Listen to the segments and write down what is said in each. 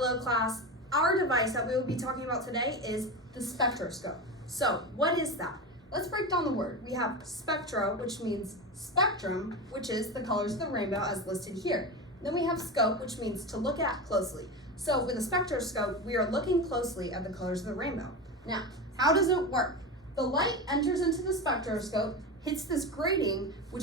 Hello class. Our device that we will be talking about today is the spectroscope. So what is that? Let's break down the word. We have spectro, which means spectrum, which is the colors of the rainbow as listed here. Then we have scope, which means to look at closely. So with a spectroscope, we are looking closely at the colors of the rainbow. Now, how does it work? The light enters into the spectroscope, hits this grating, which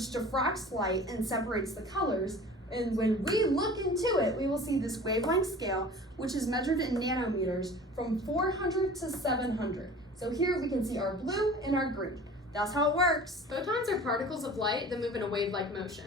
diffracts light and separates the colors. And when we look into it, we will see this wavelength scale, which is measured in nanometers from 400 to 700. So here we can see our blue and our green. That's how it works. Photons are particles of light that move in a wave-like motion.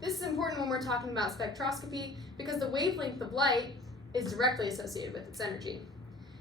This is important when we're talking about spectroscopy because the wavelength of light is directly associated with its energy.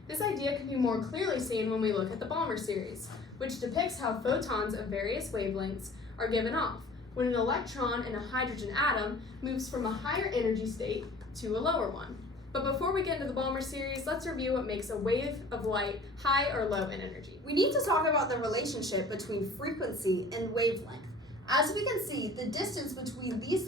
This idea can be more clearly seen when we look at the Balmer series, which depicts how photons of various wavelengths are given off when an electron in a hydrogen atom moves from a higher energy state to a lower one. But before we get into the Balmer series, let's review what makes a wave of light high or low in energy. We need to talk about the relationship between frequency and wavelength. As we can see, the distance between these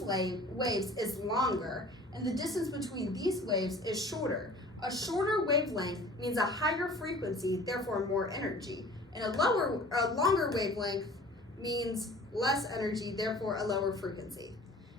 waves is longer, and the distance between these waves is shorter. A shorter wavelength means a higher frequency, therefore more energy, and a longer wavelength means less energy, therefore a lower frequency.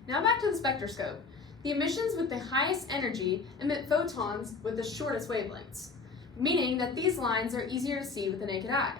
Now back to the spectroscope. The emissions with the highest energy emit photons with the shortest wavelengths, meaning that these lines are easier to see with the naked eye.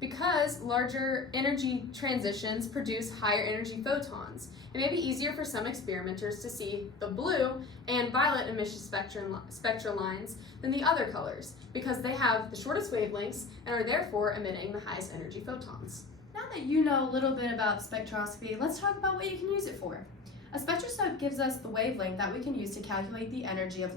Because larger energy transitions produce higher energy photons, it may be easier for some experimenters to see the blue and violet emission spectral lines than the other colors, because they have the shortest wavelengths and are therefore emitting the highest energy photons. Now that you know a little bit about spectroscopy, let's talk about what you can use it for. A spectroscope gives us the wavelength that we can use to calculate the energy of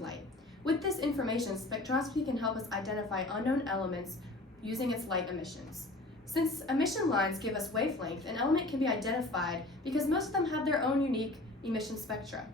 light. With this information, spectroscopy can help us identify unknown elements using its light emissions. Since emission lines give us wavelength, an element can be identified because most of them have their own unique emission spectra.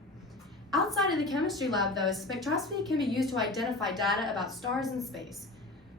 Outside of the chemistry lab, though, spectroscopy can be used to identify data about stars in space.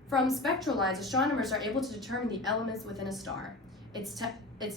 From spectral lines, astronomers are able to determine the elements within a star, its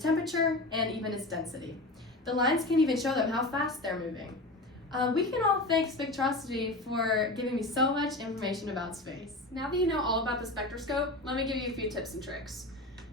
temperature, and even its density. The lines can even show them how fast they're moving. We can all thank spectroscopy for giving me so much information about space. Now that you know all about the spectroscope, let me give you a few tips and tricks.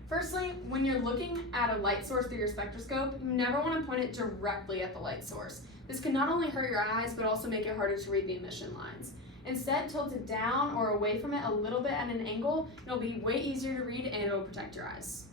Firstly, when you're looking at a light source through your spectroscope, you never want to point it directly at the light source. This can not only hurt your eyes, but also make it harder to read the emission lines. Instead, tilt it down or away from it a little bit at an angle. It'll be way easier to read and it'll protect your eyes.